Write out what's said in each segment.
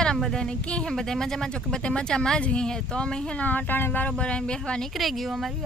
सीताराम बधाने की है बधाई मजा में जो कि बधाई मजा में ज ही है। तो अमे है ना अटाणे बराबर बेहवा निकली गई अमारी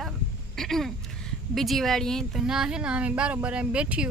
बीजी वाड़ी तो ना है ना अमे बराबर बैठी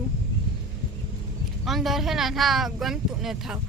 अंदर है ना गमतू न था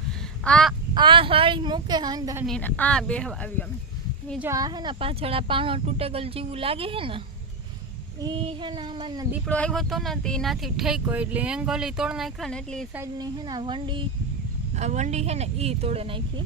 आ हाड़ी मूके अंदर नहीं ना आ बेहवा अमे जो आ है ना पाछड़ पाणो तूटेगल जीव लगे है ना ई है ना अमने दीपड़ो आव्यो तो ना तेनाथी ठेको एटले एंगल तोड़ नाख्या ने एटली साइड ने है ना वंडी है ना ई तोड़े नाखी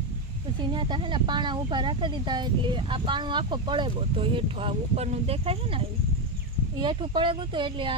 पछी न्या ता है ना पाणा ऊभा राखी दीधा एटले आ पाणो आखो पड़े गयो तो हेठो आ उपरनु देखाय है ना ई हेठो पड़े गयो तो एटले आ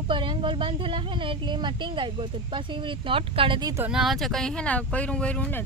ऊपर एंगल बांधेला है ना एटले एमां टींगाई गयो तो पाछी एवी रीतना अटकाड़े दीधो ना हजे कई है ना कर्युं वर्युं ने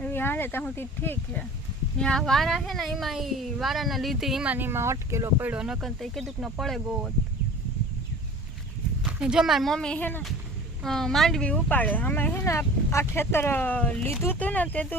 एवी हाले ता हुंदी ठीक है। ने आ वारा है ना एमां ई वाराना लीधे एमां ने एमां अटकेलो पड्यो नकर तो कीधुं के न पड़े गयो जो मारी मम्मी है ना मांडवी उपाड़े अमे है ना आ खेतर लीधुं तो ने ते तो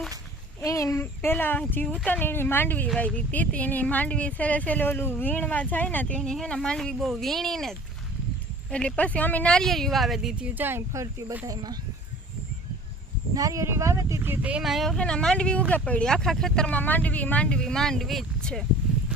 एनी पेला जी उता ने एनी मांडवी वावी थी तो एनी मांडवी सेले सेले ओलू वीणवा जाए ने तो एनी है ना मांडवी बहु वीणी ने एटले पछी अमे नारिયેળી वावे दीधी जाए फरती बधाईमां नारिયેળી वावे दीधी तो एमां है ना मांडवी उगे पड़ी आखा खेतर में मांडवी मांडवी मांडवी ज छे।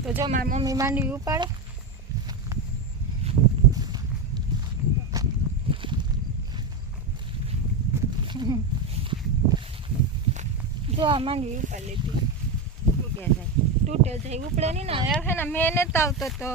तो जो मारी मम्मी मांडवी उपाड़े जो आ मांडवी उपाड़ लेती टूटे जाए उपड़े नहीं ना है ना मैं नहीं आवतो तो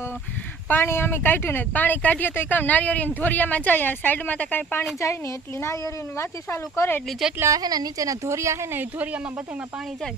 पानी अमे काढ्યું ने पानी काढीए तो काम नारिયેળી धोरिया में जाए साइड में तो कई पानी जाए नहीं एटली नारिયેળી वाथी चालू करे एटली जेटला है ना नीचेना धोरिया है ना ए धोरिया में बधाईमां पानी जाए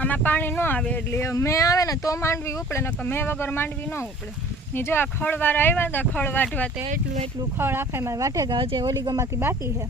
आमां पानी न आवे एटले मैं आवे ने तो मांडवी उपड़े नकर मैं वगर मांडवी न उपड़े ने जो आ खळवार आव्या था खळ वाटवा ते एटલું खळ आखामां वाटेगा हजे ओली गमाती बाकी है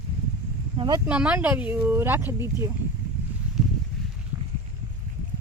वचमां मांडवी राखी दीधी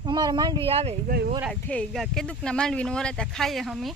अमारे मांडवी आवे गई ओरा थई गया केदुकना मांडवी ने ओरा खाए हमी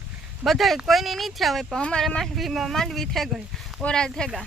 बधाई कोईनी नहीं थया होय पण अमारे मांडवी में मांडवी थई गई ओरा थेगा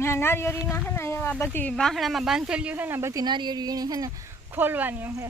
ना नारिયેળી ना है ना एवा बधी वाहणा में बांधेली है ना बधी नारिયેળી है ना खोलवानी है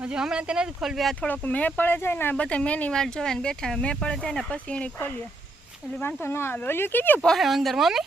हजे हमणे ते नहीं खोलवी आ थोड़ोक मे पड़े जाए ने बधा मेनी वाट जोवे ने बैठा मे पड़े जाए ने पछी एनी खोलीए एटले वांधो न आवे ओली कीधुं पहे अंदर मम्मी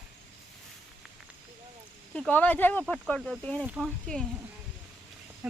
ठीक अवाज आव्यो फटकड़तो तो एने पहोंची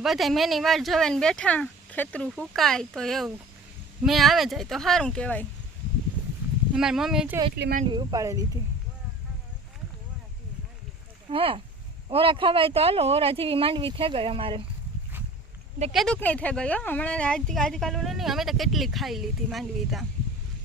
बधाई मेनी वाट जोवे ने बैठा खेतरू हुकाय तो एवुं मैं आवे जाए तो सारूं कहेवाय मारी मम्मी जो एटली मांडवी उपाड़ी लीधी हाँ ओरा खावाय तो हालो ओरा जेवी मांडवी थई गई अमारे तो केदुक नहीं थई गई हमणे आजकाल नहीं अमे तो केटली खाई लीधी मांडवी ता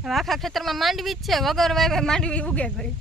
हवे आखा खेतर में मांडवी ज छे वगर वावे मांडवी उगे गई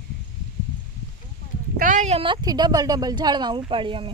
काई एमांथी डबल डबल झाड़वा उपाड़ी अमे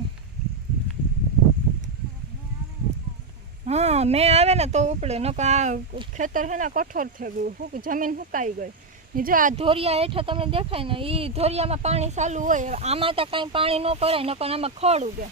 हाँ मैं आवे ना तो उपड़े न खेतर है ना कठोर थे गयु जमीन हुकाई गई जो आ धोरिया हेठा तमने देखाय ने ई धोरिया में पानी चालू होय आमा तो कई पानी न कराय नकर आमां खड़ उगे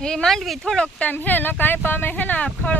ए मांडवी थोड़ोक टाइम है न कई पण अमे है ना खड़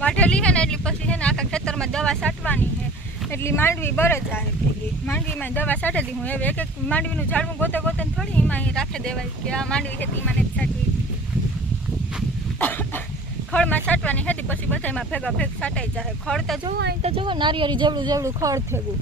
वाढेली है ना एटली पछी है ना आखा खेतर में दवा छाटवानी है एटली मांडवी बरे जाए भेगी मांडवी में दवा छाटी दी हूँ एक एक मांडवी झाड़वू गोते गोते थोड़ी एमां राखी देवाय कि आ मांडवी हेती माने छाटवी खड़ में छाटवानी हती पछी बधाईमां भेगा भेग छाटाई जाए खड़ तो जोવો અહીં तो जोવો नारिયેળી जेवड़ું जेवड़ું खड़ थेगुं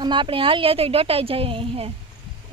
आमां आपणे हालीए तो डटाई जाए અહીં है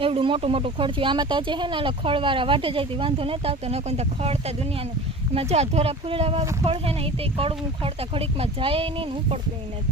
एवडું मोटું मोटું खड़ थयुं आमां तो हजे है ने खड़वाळा वाटे जायती वांधो नहोतो आवतो नकर तो खड़ तो दुनियाने एमां जो धोरा फूलડાવાળું खड़ है ने ए कड़वुं खड़ तो घड़ीकमां जाए नहीं ने उपड़तुं नहीं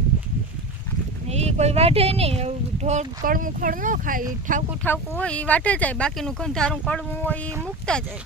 ए कोई वाटे नहीं ढोर कड़वुं खड़ न खाय ठावकું ठावकું होय ए वाटे जाए बाकीनुं गंधारुं कड़वुं होय ए मूकता जाए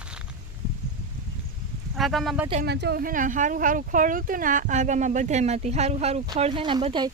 आगामां बधाईमां जो है ना हारू हारू खड़ हतुं ने आगामां बधाईमांथी हारू हारू खड़ है ने बधाई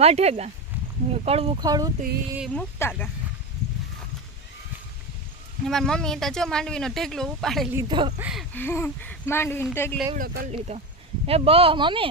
वाढेगा कड़वुं खड़ हतुं ए मूकता गा मारी मम्मी तो जो मांडवीनो ढेगलो उपाड़ी लीधो मांडवीनो ढेगलो एवडो कर लीधो ए बो मम्मी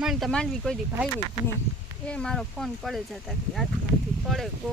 मन तो मांडवी कोई दी भाई नहीं ये मारो फोन पड़े जाता कि हाथमांथी पड़े गो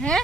हे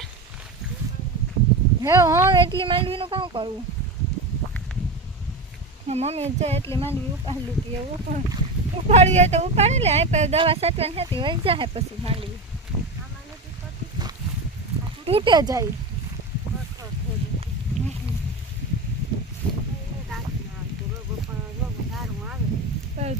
हे हाँ एटली मांडवी नु कां करवू मम्मी जो एटली मांडवी उपाड़ी लीधी उपाड़ी है तो उपाड़ी ले आ पर दवा छाटवानी हती वही जाए पछी मांडवी तूटे जाए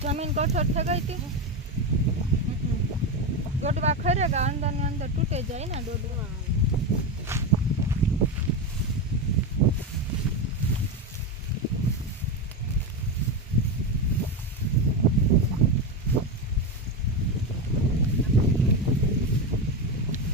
जमीन कठोर थे गई थी डोडवा खरेगा अंदर ने अंदर टूटे जाए ना डोडवा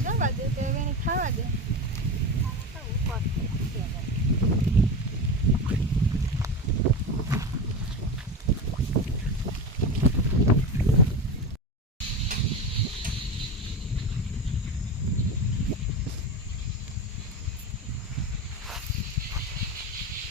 जवा दे तो एने खावा दे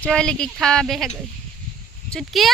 चोली की खा बेह गई चुटकिया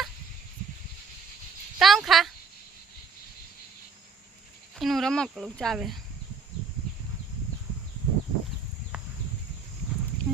काम खा इनु रमकड़ू चावे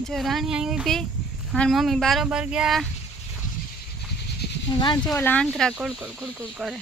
जो रानी आई हुई थी मार मम्मी बराबर गया वहाँ जो लांतरा कुड़ कुड़ कुड़ कुड़ करे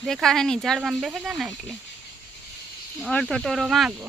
देखा है नहीं झाड़वा में बेहेगा ना એટલે અડધો ટોરો વાગો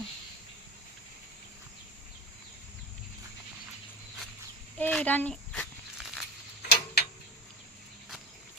ए रानी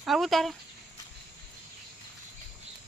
आવું તારે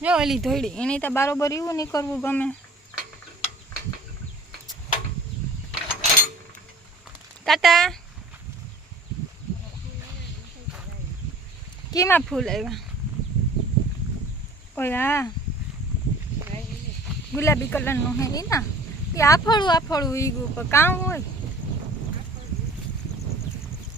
જો ઓલી ધોઈડી એની તો બરાબર એવું નહીં કરવું ગમે કાતા કેમાં ફૂલ આવ્યા ઓય આ ગુલાબી કલરનું હે એ ના એ આફળું ઈગું પણ કામ હોય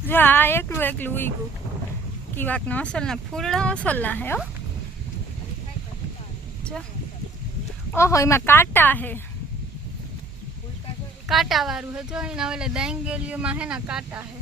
जो आ एकलू एकलू उगू कीवाक ना असलना फूलड़ा असलना है ओ जो ओहो इमा काटा है काटा वारू है जो इना वाले डांगेलियो में है ना काटा है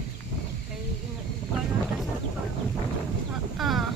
हाँ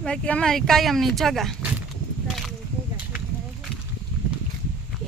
बाकी हमारी कायमनी जगह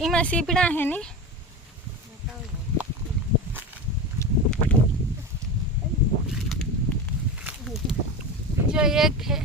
इमा सीपड़ा है नी जो एक है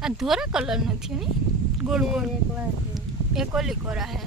आ धोरा कलर नो थी नी गोल गोल एक ओली कोरा है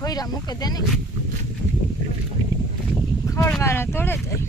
कोई रा मुके देने खड़वारा तोड़े जाए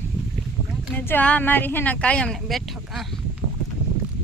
ने जो आ मारी है ना कायम ने बैठक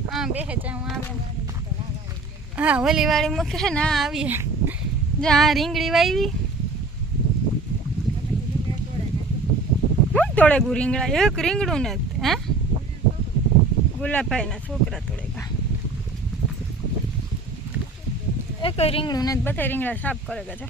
हाँ बेहे जाऊँ आ हाँ ओली वाली मुके ना आवी जहाँ રીંગણી વાવી હું તોડે ગુ રીંગણા એક રીંગણું ને હે ગુલાબભાઈ ના છોકરા તોડેગા એક રીંગણું ને બધા રીંગણા સાફ કરેગા જો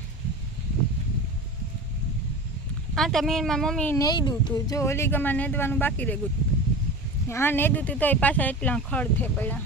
આ તમે એમાં મમ્મી નેદું તું જો ઓલી ગમાં નેદવાનું બાકી રહી ગયું હા નેદું તું તોય પાછા એટલા ખડ થે પડ્યા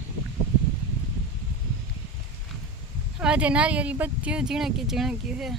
आज नारियल बच्ची झीणकी है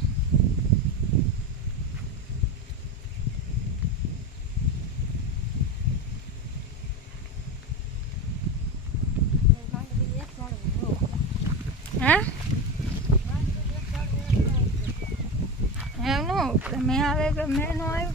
मैं आवे मैं नो आयो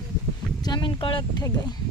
जमीन कड़क थे गई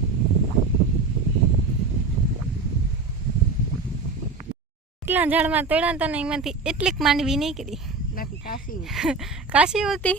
એટલા ઝાડમાં તોડ્યા હતા ને એમાંથી એટલીક માંડવી નીકળી કાશી હતી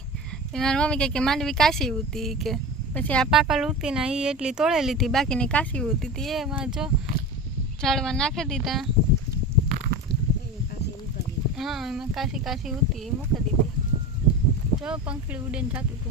મારી મમ્મી કહે કે માંડવી કાશી હતી કે પછી આ પાકળ ઉતી ને એ એટલી તોડેલી હતી બાકીની કાશી હતી હતી એમાં જો ઝાડમાં નાખી દીધા हाँ एम काशी काशी होती मूकी दीदी जो पंखड़ी उड़े जाती तो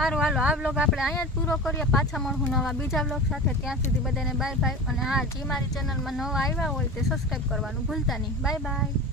सारू हालो आ व्लॉग આપણે અહીંયા જ પૂરો કરીએ પાછા મળું નવા બીજા વ્લોગ સાથે ત્યાં સુધી બધાને બાય બાય અને હા જે મારી ચેનલમાં નવા આવ્યા હોય તે સબસ્ક્રાઇબ કરવાનું ભૂલતા નહીં બાય બાય